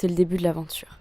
C'est le début de l'aventure.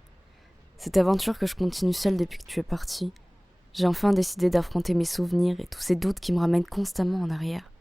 Cette aventure que je continue seule depuis que tu es partie. J'ai enfin décidé d'affronter mes souvenirs et tous ces doutes qui me ramènent constamment en arrière.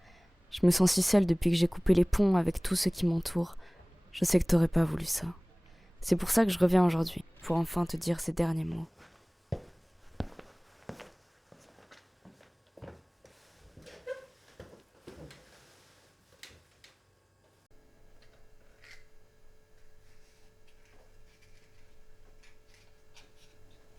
Je me sens si seule depuis que j'ai coupé les ponts avec tout ce qui m'entoure. Je sais que t'aurais pas voulu ça. C'est pour ça que je reviens aujourd'hui, pour enfin te dire ces derniers mots.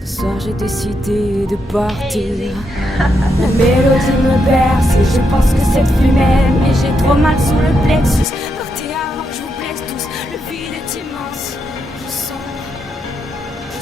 Ce soir j'ai décidé de partir. La mélodie me berce et je pense que cette pluie m'aime. Et j'ai trop mal sous le plexus. Partez avant que je vous blesse tous. Le vide est immense. Je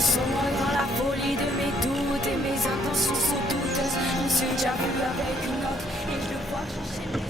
sombre dans la folie de mes doutes. Et mes intentions sont douteuses. Je me suis déjà vu avec une autre. Et je le vois changer mes yeux.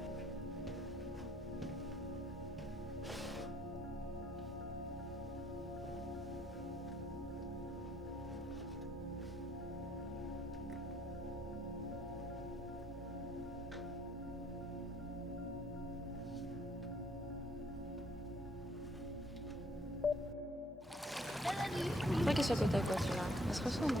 Pourquoi qu'elle soit côte à côte là? Elle se ressemble, non?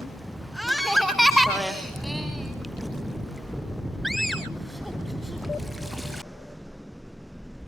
Sans rien.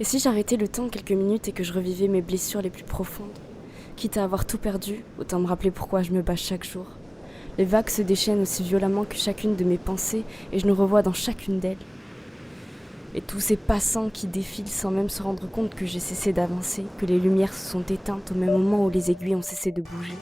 Et si j'arrêtais le temps quelques minutes et que je revivais mes blessures les plus profondes? Quitte à avoir tout perdu, autant me rappeler pourquoi je me bats chaque jour. Les vagues se déchaînent aussi violemment que chacune de mes pensées et je nous revois dans chacune d'elles. Et tous ces passants qui défilent sans même se rendre compte que j'ai cessé d'avancer, que les lumières se sont éteintes au même moment où les aiguilles ont cessé de bouger,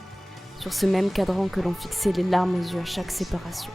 sur ce même cadran que l'on fixait les larmes aux yeux à chaque séparation.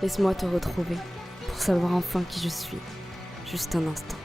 Laisse-moi te retrouver, pour savoir enfin qui je suis, juste un instant.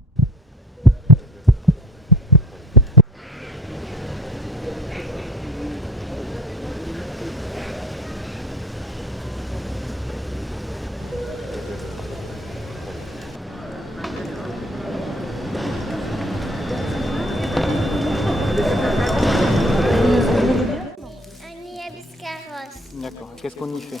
D'accord. Qu'est-ce qu'on y fait?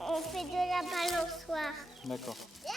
On fait de la balançoire. D'accord. Yeah,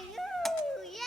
you, yeah.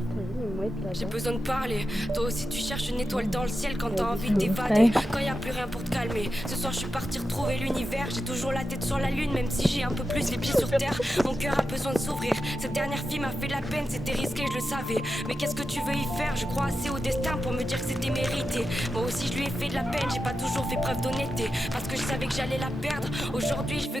T'as vu les mouettes là J'ai besoin de parler. Toi aussi tu cherches une étoile dans le ciel quand t'as envie d'évader. Quand y a plus rien pour te calmer. Ce soir je suis parti retrouver l'univers. J'ai toujours la tête sur la lune, même si j'ai un peu plus les pieds sur terre. Mon cœur a besoin de s'ouvrir. Cette dernière fille m'a fait de la peine, c'était risqué, je le savais. Mais qu'est-ce que tu veux y faire? Je crois assez au destin pour me dire que c'était mérité. Moi aussi je lui ai fait de la peine, j'ai pas toujours fait preuve d'honnêteté. Parce que je savais que j'allais la perdre. Aujourd'hui je veux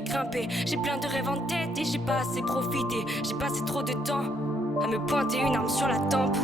grimper. J'ai plein de rêves en tête et j'ai pas assez profité. J'ai passé trop de temps à me pointer une arme sur la tempe.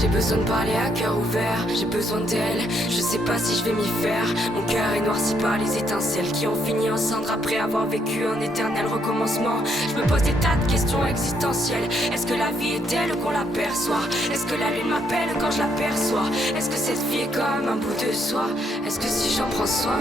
J'ai besoin de parler à cœur ouvert, j'ai besoin d'elle, je sais pas si je vais m'y faire. Mon cœur est noirci par les étincelles qui ont fini en cendres après avoir vécu un éternel recommencement. Je me pose des tas de questions existentielles. Est-ce que la vie est telle qu'on l'aperçoit? Est-ce que la lune m'appelle quand je l'aperçois? Est-ce que cette vie est comme un bout de soi? Est-ce que si j'en prends soin,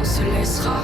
on se laissera?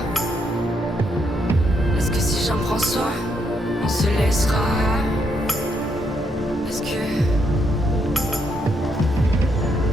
Est-ce que si j'en prends soin, on se laissera? Est-ce que...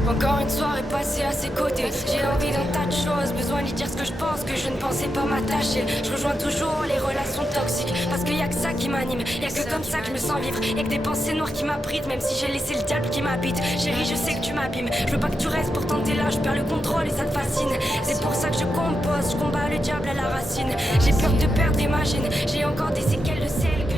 Encore une soirée passée à ses côtés. J'ai envie d'un tas de choses, besoin de lui dire ce que je pense, que je ne pensais pas m'attacher. Je rejoins toujours les relations toxiques, parce qu'il y a que ça qui m'anime. Y'a que comme ça que je me sens vivre. Y'a que des pensées noires qui m'abritent, même si j'ai laissé le diable qui m'habite. Chérie, je sais que tu m'abîmes. Je veux pas que tu restes, pourtant t'es là, je perds le contrôle et ça te fascine. C'est pour ça que je compose, je combats le diable à la racine. J'ai peur de perdre, imagine. J'ai encore des séquelles de celles que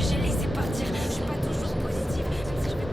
j'ai laissé partir. Je suis pas toujours positive, même si je vais...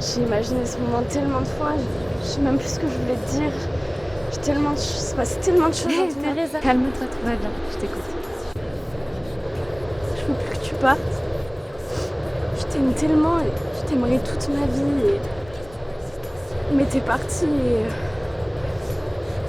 J'ai imaginé ce moment tellement de fois, je sais même plus ce que je voulais te dire. J'ai tellement de choses, c'est passé tellement de choses. Hé, Teresa, calme-toi, tout va bien, je t'écoute. Je veux plus que tu partes. Je t'aime tellement et je t'aimerai toute ma vie. Mais t'es partie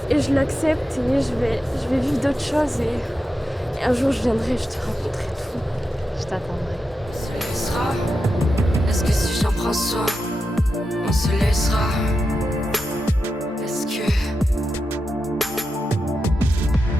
et je l'accepte et je vais vivre d'autres choses et un jour je viendrai, je te raconterai tout. Je t'attendrai. On se laissera. Est-ce que si j'en prends soin, on se laissera? Est-ce que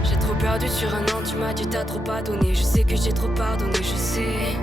j'ai trop perdu sur un an? Tu m'as dit t'as trop pardonné. Je sais que j'ai trop pardonné, je sais.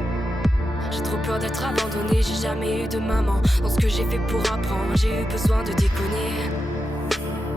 J'ai trop peur d'être abandonnée. J'ai jamais eu de maman. Dans ce que j'ai fait pour apprendre, j'ai eu besoin de déconner.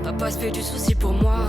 Papa se fait du souci pour moi.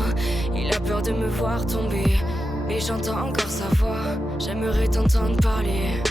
Il a peur de me voir tomber. Mais j'entends encore sa voix. J'aimerais t'entendre parler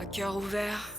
à cœur ouvert.